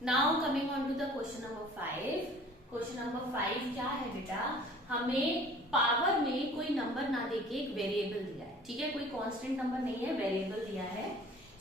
Now coming on to the question number 5। Question number 5 क्या है बेटा, हमें पावर में कोई नंबर ना देके एक वेरिएबल दिया है, ठीक है, कोई कांस्टेंट नंबर नहीं है, वेरिएबल दिया है।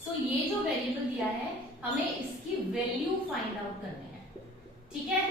सो ये जो वेरिएबल दिया है हमें इसकी वैल्यू फाइंड आउट करनी है, ठीक है।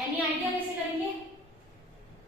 एनी आइडिया कैसे करेंगे?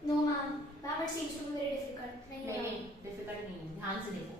No ma'am, it seems to be very difficult. नहीं, डिफिकल्ट नहीं है, ध्यान से देखो।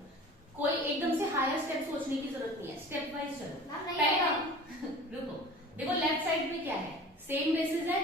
कोई एकदम से हायर स्टेप सोचने की जरूरत नहीं है, स्टेप वाइज चलो। पहला रुको, देखो लेफ्ट साइड में क्या है, सेम बेसिस है,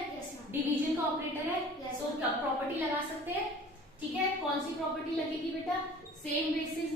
डिवीजन का ऑपरेटर है, सो प्रॉपर्टी लगा सकते हैं, ठीक है। कौन सी प्रॉपर्टी लगेगी बेटा? सेम बेसिस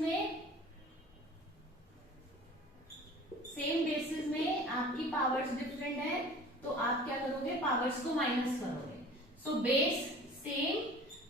में आपकी पावर्स डिफरेंट है, तो आप क्या करोगे, पावर्स को माइनस करोगे। सो बेस सेम,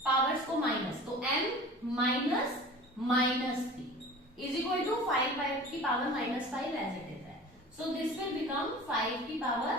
पावर्स को माइनस, तो m minus -3 is equal to 5 की पावर -5 एज इट इज है। सो दिस विल बिकम 5 की power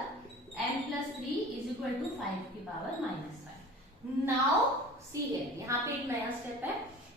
m plus 3 is equal to 5 की पावर -5। नाउ सी हियर, यहाँ पे एक नया स्टेप है।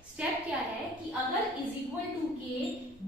स्टेप क्या है कि अगर इज इक्वल टू के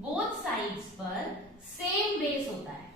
बोथ साइड्स पर सेम बेस होता है,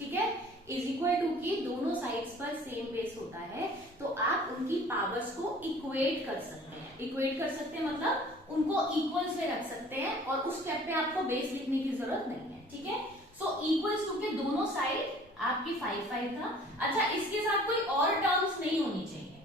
ठीक है, इज इक्वल टू की दोनों साइड्स पर सेम बेस होता है, तो आप उनकी पावर्स को इक्वेट कर सकते हैं। इक्वेट कर सकते हैं मतलब उनको इक्वल्स में रख सकते हैं, और उस स्टेप पे आपको बेस लिखने की जरूरत नहीं है, ठीक है। सो इक्वल्स टू के दोनों साइड आपकी 5 था। अच्छा, इसके साथ कोई और टर्म्स नहीं होनी चाहिए,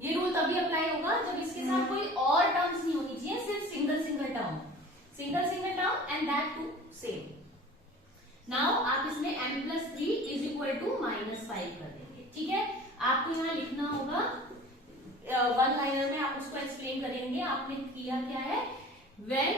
ये रूल तभी अप्लाई होगा जब इसके साथ कोई और टर्म्स नहीं होनी चाहिए, सिर्फ single term and that too same. Now आप इसमें m plus 3 is equal to -5 कर देंगे, ठीक है। आपको यहाँ लिखना होगा, वन लाइनर में आप उसको एक्सप्लेन करेंगे। आपने किया क्या है, when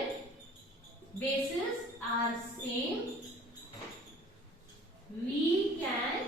basis are same we can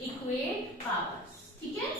equate powers, ठीक है।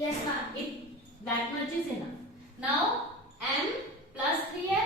Yes ma'am, that much is enough. Now m plus 3 है,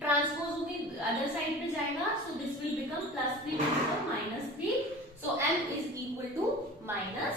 ट्रांसपोज होगी अदर साइड पे जाएगा, so this will become +3 will become -3, so m is equal to -8।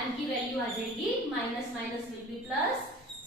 m की value आ जाएगी, minus will be plus,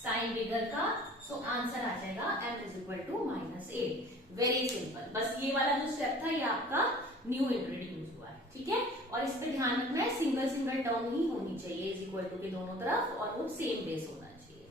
sign bigger का, so answer आ जाएगा m is equal to -8। Very simple. बस ये वाला जो स्टेप था ये आपका न्यू इंट्रोड्यूस हुआ है, ठीक है। और इस पे ध्यान रखना है, सिंगल टर्म ही होनी चाहिए इज इक्वल टू के दोनों तरफ, और वो सेम बेस होना चाहिए।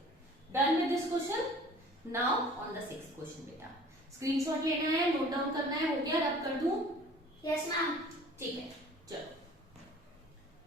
Done with this question. Now on the 6th question बेटा, स्क्रीनशॉट लेना है, नोट डाउन करना है, हो गया? रब कर दूं? यस मैम, ठीक है, चलो।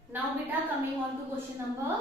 नाउ बेटा coming on to question number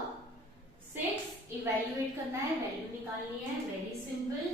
6, evaluate करना है, वैल्यू निकालनी है, वेरी सिंपल।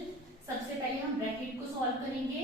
सबसे पहले हम ब्रैकेट को सॉल्व करेंगे।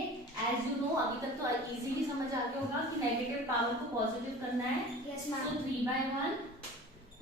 एज यू नो, अभी तक तो इजीली समझ आ गया होगा कि नेगेटिव पावर को पॉजिटिव करना है। यस मैम, सो 3/1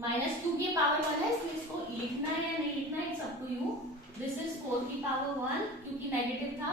-2 की पावर 1 है, इसलिए इसको लिखना है या नहीं लिखना है, it's up to you. This is 4 की पावर 1, क्योंकि नेगेटिव था,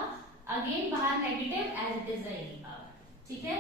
अगेन बाहर नेगेटिव एज इट इज रहेगी पावर, ठीक है।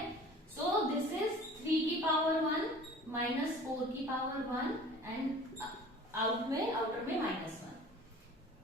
सो दिस इज 3 की पावर 1 -4 की पावर 1 एंड आउटर में -1।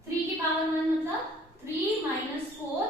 3 की पावर 1 मतलब 3 - 4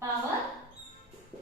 पावर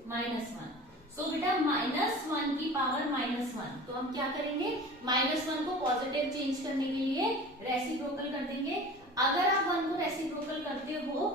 -1। सो बेटा -1 की पावर -1, तो हम क्या करेंगे, -1 को पॉजिटिव चेंज करने के लिए रेसिप्रोकल कर देंगे। अगर आप 1 को रेसिप्रोकल करते हो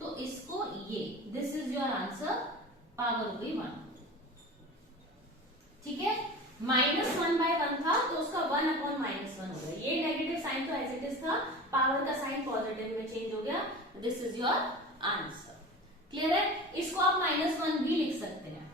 तो इसको ये, this is your answer, power हो गई 1, ठीक है। -1/1 था तो उसका 1/-1 हो गया। ये नेगेटिव साइन तो एज इट इज था, पावर का साइन पॉजिटिव में चेंज हो गया, this is your answer. Clear है? इसको आप -1 भी लिख सकते हैं,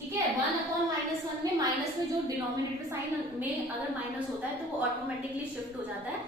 ठीक है। 1/-1 में माइनस में जो डिनोमिनेटर साइन में अगर माइनस होता है तो वो ऑटोमेटिकली शिफ्ट हो जाता है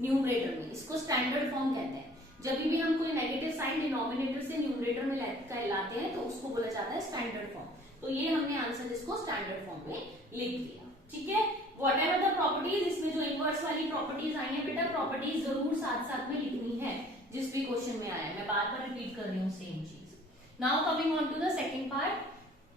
न्यूमरेटर में, इसको स्टैंडर्ड फॉर्म कहते हैं। जब भी हम कोई नेगेटिव साइन डिनोमिनेटर से न्यूमरेटर में लाते हैं तो उसको बोला जाता है स्टैंडर्ड फॉर्म। तो ये हमने आंसर इसको स्टैंडर्ड फॉर्म में लिख दिया, ठीक है। वॉट एवर द प्रॉपर्टीज, इसमें जो इनवर्स वाली प्रॉपर्टीज आई है बेटा, प्रॉपर्टीज जरूर साथ में लिखनी है जिस भी क्वेश्चन में आया। मैं बार रिपीट कर रही हूँ सेम चीज। Now coming on to the second part,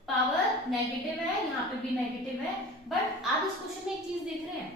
power negative है, यहाँ पे भी नेगेटिव है, बट आप इस क्वेश्चन में एक चीज देख रहे हैं,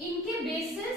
इनके बेसिस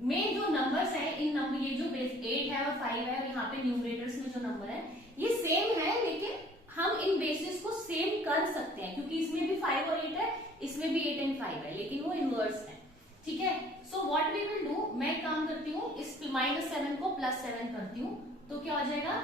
में जो नंबर्स है, इन नंबर, ये जो बेस 8 है और 5 है, और यहाँ पे न्यूमरेटर्स में जो नंबर है ये सेम है, लेकिन हम इन बेसिस को सेम कर सकते हैं, क्योंकि इसमें भी 5 और 8 है, इसमें भी 8 एंड 5 है, लेकिन वो इनवर्स है, ठीक है। So what we will do, मैं एक काम करती हूँ, इस -7 को +7 करती हूँ, तो क्या हो जाएगा,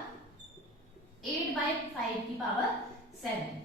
8/5 की पावर 7।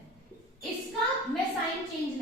इसका मैं साइन चेंज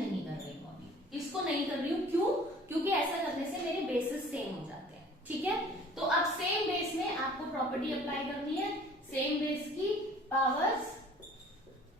नहीं कर रही हूँ, क्यों? क्योंकि ऐसा करने से मेरे बेसिस सेम हो जाते हैं, ठीक है। तो अब सेम बेस में आपको प्रॉपर्टी अप्लाई करनी है, सेम बेस की पावर्स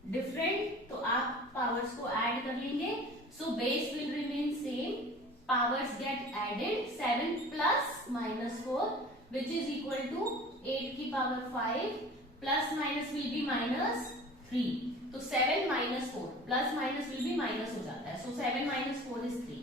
डिफरेंट, तो आप पावर्स को ऐड कर लेंगे, so base will remain same, powers get added, 7 plus minus 4 which is equal to 8 की power 5 plus minus will be minus 3, तो 7 minus 4 plus minus will be minus हो जाता है, so 7 minus 4 is 3,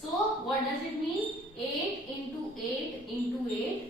so what does it mean? 8 into 8 into 8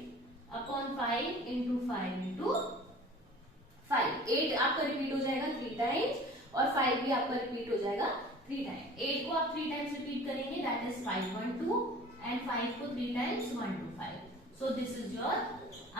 upon 5 into 5 into 5, 8 आपका repeat हो जाएगा 3 times और 5 भी आपका रिपीट हो जाएगा 3 टाइम्स। 8 को आप 3 टाइम्स रिपीट करेंगे, दैट इज 5 1 2, एंड 5 को 3 times 1 2 5, so this is your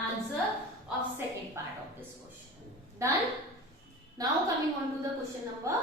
answer of second part of this question. Done. Now coming on to the question number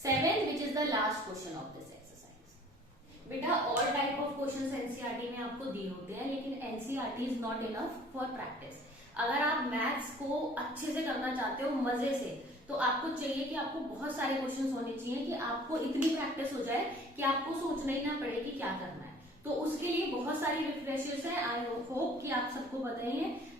7 which is the last question of this exercise. बेटा all type of questions NCERT में आपको दिए होते हैं, लेकिन NCERT is not enough for practice. अगर आप maths को अच्छे से करना चाहते हो मजे से, तो आपको चाहिए कि आपको बहुत सारे क्वेश्चंस होने चाहिए कि आपको इतनी प्रैक्टिस हो जाए कि आपको सोचना ही ना पड़े कि क्या करना है। तो उसके लिए बहुत सारी रिफ्रेशर्स हैं, आई होप कि आप सबको पता ही है,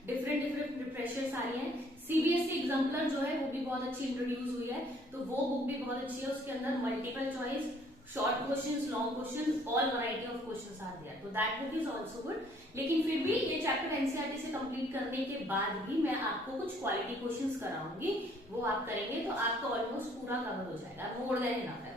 डिफरेंट डिफरेंट रिफ्रेशर्स आ रही हैं। सीबीएसई एग्जाम्पलर जो है वो भी बहुत अच्छी इंट्रोड्यूस हुई है, तो वो बुक भी बहुत अच्छी है, उसके अंदर multiple choice, short questions, long questions, all variety of questions are there, तो that book is also good. लेकिन फिर भी ये चैप्टर एनसीईआरटी से कंप्लीट करने के बाद भी मैं आपको कुछ क्वालिटी क्वेश्चंस कराऊंगी, वो आप करेंगे तो आपका ऑलमोस्ट पूरा कवर हो जाएगा, मोर देन इनफ है,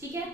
ठीक है।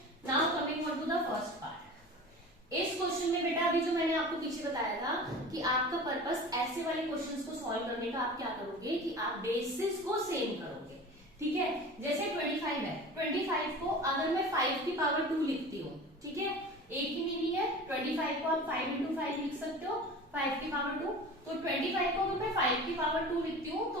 Now coming on to the first part. इस क्वेश्चन में बेटा अभी जो मैंने आपको पीछे बताया था कि आपका पर्पस ऐसे वाले क्वेश्चंस को सॉल्व करने का, आप क्या करोगे कि आप बेसिस को सेम करोगे, ठीक है। जैसे 25 है, 25 को अगर मैं 5 की पावर 2 लिखती हूँ, ठीक है, एक ही मीनिंग है, 25 को आप 5 into 5 लिख सकते हो, 5 की पावर 2, तो 25 को अगर मैं 5 की पावर 2 लिखती हूँ तो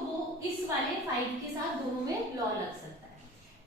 वो इस वाले 5 के साथ दोनों में लॉ लग सकता है।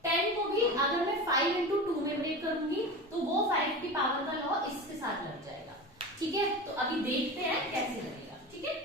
10 को भी अगर मैं 5 into 2 में ब्रेक करूंगी तो वो 5 की पावर का लॉ इसके साथ लग जाएगा, ठीक है। तो अभी देखते हैं कैसे लगेगा, ठीक है।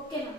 Okay ma'am.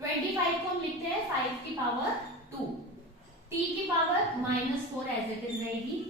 25 को हम लिखते हैं 5 की पावर 2, t की पावर -4 एज इट इज रहेगी,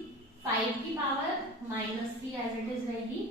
5 की पावर -3 एज इट इज रहेगी,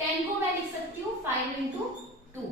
10 को मैं लिख सकती हूँ 5 into 2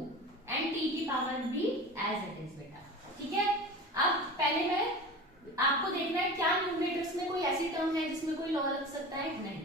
एंड t की पावर भी एज इट इज बेटा, ठीक है। अब पहले मैं आपको देखना है क्या न्यूमरेटर्स में कोई ऐसी टर्म है जिसमें कोई लॉ लग सकता है, नहीं।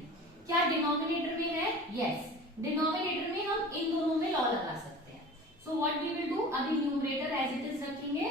क्या डिनोमिनेटर में है, यस, डिनोमिनेटर में हम इन दोनों में लॉ लगा सकते हैं। So what we will do, अभी न्यूमरेटर एज इट इज रखेंगे,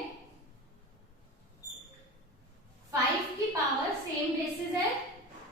5 की पावर सेम बेसिस है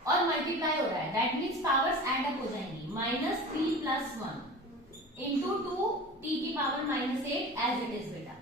और मल्टीप्लाई हो रहा है, that means powers add up हो जाएंगी, -3 + 1 इंटू 2 t की पावर -8 एज इट इज बेटा,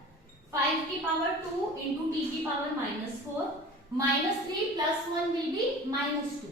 5 की पावर 2 इंटू t की पावर -4, -3 + 1 विल बी -2,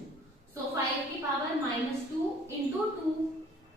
सो 5 की पावर -2 इंटू 2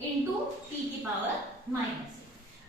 इंटू t की पावर -8।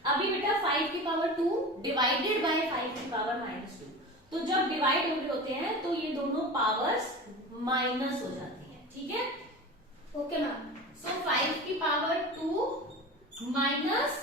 अभी बेटा 5 की पावर 2 डिवाइडेड बाय 5 की पावर -2, तो जब डिवाइड हो रहे होते हैं तो ये दोनों पावर्स माइनस हो जाती हैं, ठीक है। Okay ma'am. सो 5 की पावर 2 माइनस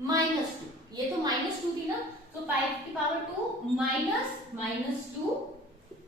-2, ये तो -2 थी ना, तो 5 की पावर 2 माइनस -2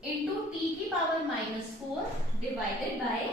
इंटू t की पावर -4 डिवाइडेड बाय,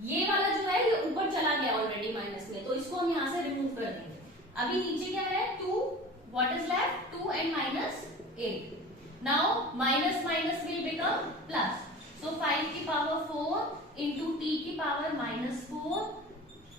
ये वाला जो है ये ऊपर चला गया ऑलरेडी माइनस में, तो इसको हम यहां से रिमूव कर देंगे। अभी नीचे क्या है 2, what is left 2 and -8, now minus minus will become plus, so 5 की पावर 4 इंटू t की पावर -4,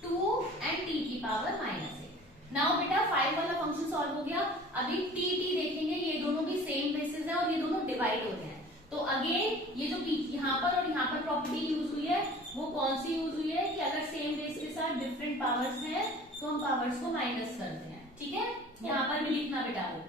2 एंड t की पावर -8। नाउ बेटा 5 वाला फंक्शन सॉल्व हो गया। अभी t देखेंगे, ये दोनों भी सेम बेसिस है और ये दोनों डिवाइड हो रहे हैं, तो अगेन ये जो यहाँ पर और यहाँ पर प्रॉपर्टी यूज हुई है वो कौन सी यूज हुई है कि अगर सेम बेस के साथ डिफरेंट पावर्स हैं तो हम पावर्स को माइनस करते हैं, ठीक है। यहाँ पर भी लिखना बेटा वो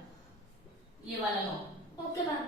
ये वाला लॉ, ओके मैम।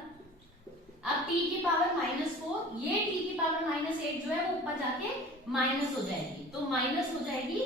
अब t की पावर -4, ये t की पावर -8 जो है वो ऊपर जाके माइनस हो जाएगी, तो माइनस हो जाएगी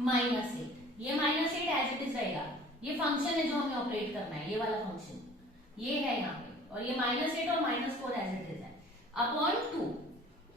-8, ये -8 एज इट इज रहेगा। ये फंक्शन है जो हमें ऑपरेट करना है, ये वाला फंक्शन ये है यहाँ पे, और ये -8 और -4 एज इट इज है अपॉन 2,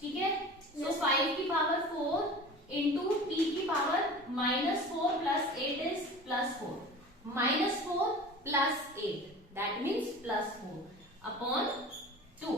ठीक है। सो 5 की पावर 4 इंटू t की power -4 + 8 is +4, -4 + 8 that means +4 upon 2,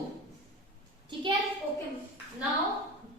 ठीक है। ओके। नाउ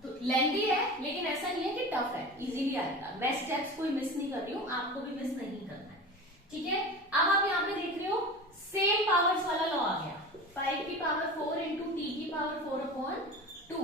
तो लेंथी है लेकिन ऐसा नहीं है कि टफ है, इजीली आएगा। मैं स्टेप्स कोई मिस नहीं कर रही हूँ, आपको भी मिस नहीं करना है, ठीक है। अब आप यहाँ पे देख रहे हो सेम पावर्स वाला लॉ आ गया, 5 की पावर 4 इंटू टी की पावर 4/2।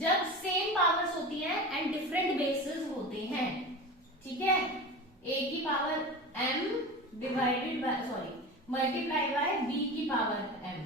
जब सेम पावर्स होती है एंड डिफरेंट बेसिस होते हैं, ठीक है, a की power m divided by multiplied by b की पावर m।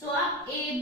सो आप a b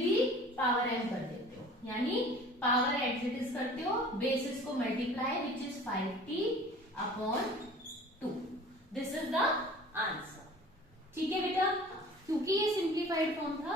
पावर m कर देते हो, यानी पावर एज इट इज करते हो, बेसिस को multiply which is 5t/2। This is the answer, ठीक है बेटा। क्योंकि ये सिंप्लीफाइड फॉर्म था,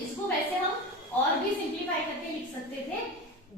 इसको वैसे हम और भी सिंप्लीफाई करके लिख सकते थे,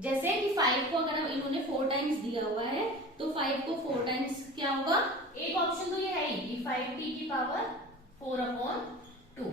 जैसे कि 5 को अगर इन्होंने 4 टाइम्स दिया हुआ है तो 5 को 4 टाइम्स क्या होगा, एक ऑप्शन तो ये है ही कि 5t की पावर 4/2,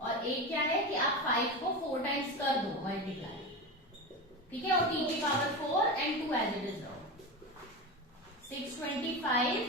और एक क्या है कि आप 5 को 4 टाइम्स कर दो मल्टीप्लाई, ठीक है, और t की power 4 and 2 as it is रहो, 625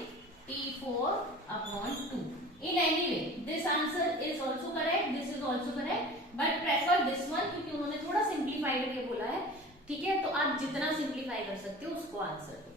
t4/2। In any way, this answer is also correct, this is also correct, but prefer this one क्योंकि उन्होंने थोड़ा सिंप्लीफाइड करके बोला है, ठीक है। तो आप जितना सिंप्लीफाई कर सकते हो उसको आंसर दो,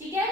ठीक है।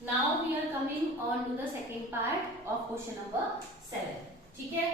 Now we are coming on to the second part of question number 7, ठीक है।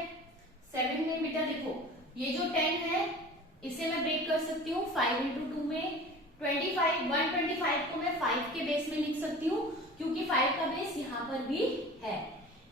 7 में बेटा देखो, ये जो 10 है इसे मैं ब्रेक कर सकती हूँ 5 into 2 में, 125 को मैं 5 के बेस में लिख सकती हूँ क्योंकि 5 का बेस यहाँ पर भी है।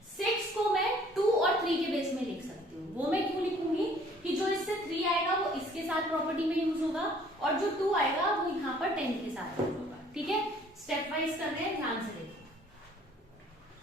6 को मैं 2 और 3 के बेस में लिख सकती हूँ, वो मैं क्यों लिखूंगी कि जो इससे 3 आएगा वो इसके साथ प्रॉपर्टी में यूज होगा, और जो 2 आएगा वो यहाँ पर 10 के साथ यूज होगा, ठीक है। स्टेप वाइज कर रहे हैं, ध्यान से देखो।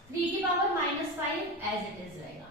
3 की पावर -5 एज इट इज रहेगा।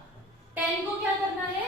10 को क्या करना है,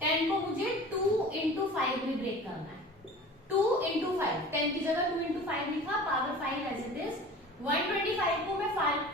10 को मुझे 2 into 5 में ब्रेक करना है, 2 into 5, 10 की जगह 2 into 5 लिखा, पावर 5 एज इट इज। 125 को मैं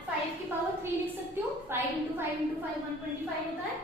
5 की पावर 3 लिख सकती हूँ, 5 into 5 into 5 125 होता है।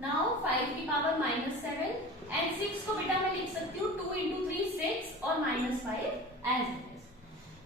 नाउ 5 की पावर -7 एंड 6 को बेटा मैं लिख सकती हूँ 2 into 3 6 और -5 एज इट इज।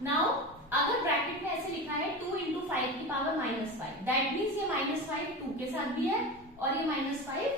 नाउ अगर ब्रैकेट में ऐसे लिखा है 2 into 5 की पावर -5, दैट मीन्स ये -5 2 के साथ भी है और ये -5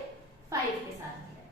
5 के साथ भी है।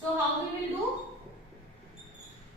So how we will do,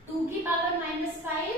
2 की पावर -5,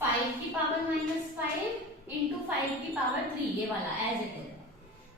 5 की पावर -5 इंटू 5 की पावर 3, ये वाला एज इट इज।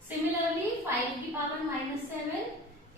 सिमिलरली 5 की पावर -7,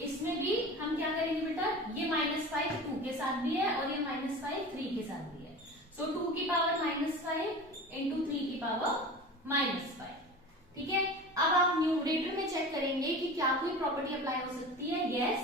इसमें भी हम क्या करेंगे बेटा, ये -5 2 के साथ भी है और ये -5 3 के साथ भी है। सो 2 की पावर -5 इंटू 3 की पावर -5, ठीक है। अब आप न्यूमरेटर में चेक करेंगे कि क्या कोई प्रॉपर्टी अप्लाई हो सकती है, yes,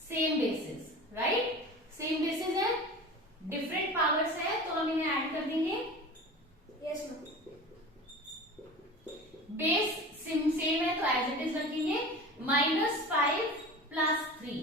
same basis, right, same basis है, डिफरेंट पावर्स है तो हम इन्हें ऐड कर देंगे, यस मैम। बेस सेम है तो एज इट इज रखेंगे, -5 + 3।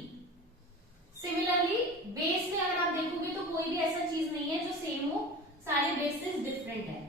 सिमिलरली बेस में अगर आप देखोगे तो कोई भी ऐसा चीज नहीं है जो सेम हो, सारे बेसिस डिफरेंट है,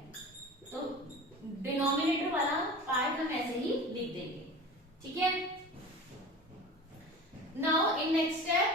तो डिनोमिनेटर वाला पार्ट हम ऐसे ही लिख देंगे, ठीक है। नाउ इन नेक्स्ट स्टेप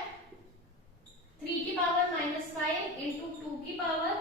3 की पावर -5 इंटू 2 की पावर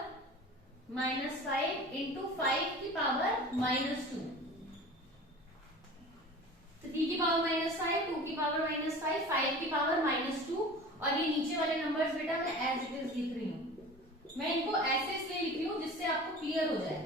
-5 इंटू 5 की पावर -2, 3 की पावर -5, 2 की पावर -5, 5 की पावर -2, और ये नीचे वाले नंबर्स बेटा मैं एज इट इज लिख रही हूँ। मैं इनको ऐसे इसलिए लिख रही हूँ जिससे आपको क्लियर हो जाए।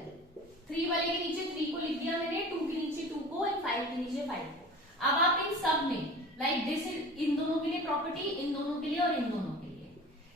3 वाले के नीचे 3 को लिख दिया मैंने, 2 के नीचे 2 को एंड 5 के नीचे 5 को। अब आप इन सब में लाइक दिस, इन दोनों के लिए प्रॉपर्टी, इन दोनों के लिए और इन दोनों के लिए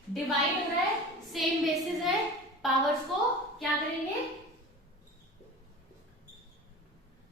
डिवाइड हो रहा है, सेम बेसिस है, पावर्स को क्या करेंगे,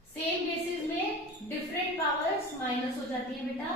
सेम बेसिस में डिफरेंट पावर्स माइनस हो जाती है बेटा,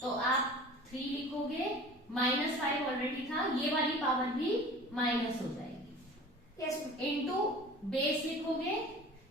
तो आप 3 लिखोगे, -5 ऑलरेडी था, ये वाली पावर भी माइनस हो जाएगी, यस, इनटू बेस लिखोगे।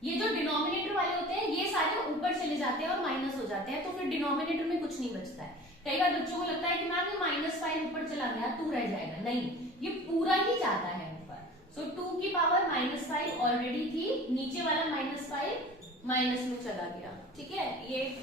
ये जो डिनोमिनेटर वाले होते हैं ये सारे ऊपर चले जाते हैं और माइनस हो जाते हैं, तो फिर डिनोमिनेटर में कुछ नहीं बचता है। कई बार बच्चों को लगता है कि मैम ये -5 ऊपर चला गया 2 रह जाएगा, नहीं, ये पूरा ही जाता है ऊपर। सो 2 की पावर -5 ऑलरेडी थी, नीचे वाला -5 माइनस में चला गया, ठीक है। ये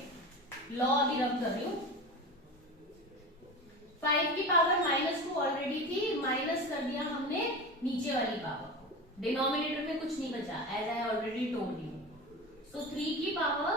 लॉ अभी रब कर रही हूं। 5 की पावर -2 ऑलरेडी थी, माइनस कर दिया हमने नीचे वाली पावर को, डिनोमिनेटर में कुछ नहीं बचा, as I already told you. So 3 की power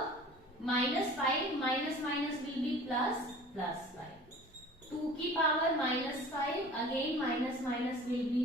-5 minus minus will be plus, +5। 2 की power -2 again minus minus will be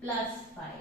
plus 5.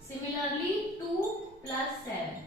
Similarly 2 plus 7.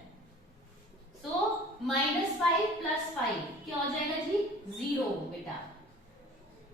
So minus 5 plus 5 क्या हो जाएगा जी? 0 बेटा.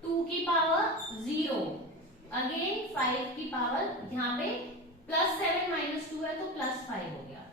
2 की पावर 0. अगेन 5 की पावर यहाँ पे प्लस 7 माइनस 2 है तो प्लस 5 हो गया.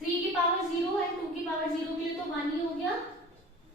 3 की पावर 0 है, 2 की पावर 0 के लिए तो 1 ही हो गया.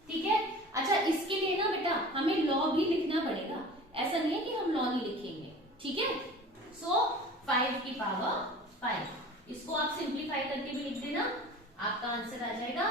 ठीक है. अच्छा, इसके लिए ना बेटा हमें लॉ भी लिखना पड़ेगा. ऐसा नहीं है कि हम लॉ नहीं लिखेंगे. ठीक है. सो 5 की पावर 5, इसको आप सिंप्लीफाई करके भी लिख देना, आपका आंसर आ जाएगा.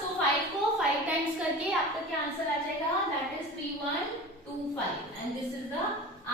सो 5 को 5 टाइम्स करके आपका क्या आंसर आ जाएगा? That is 3125 and this is the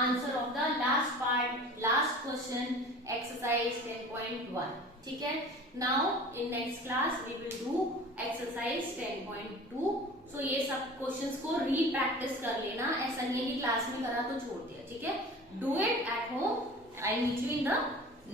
answer of the last part, last question, exercise 10.1. ठीक है. Now in next class we will do exercise 10.2. So ये सब क्वेश्चंस को री प्रैक्टिस कर लेना. ऐसा नहीं है कि क्लास में करा तो छोड़ दिया. ठीक है. Do it at home. I meet you in the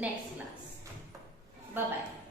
next class. Bye bye.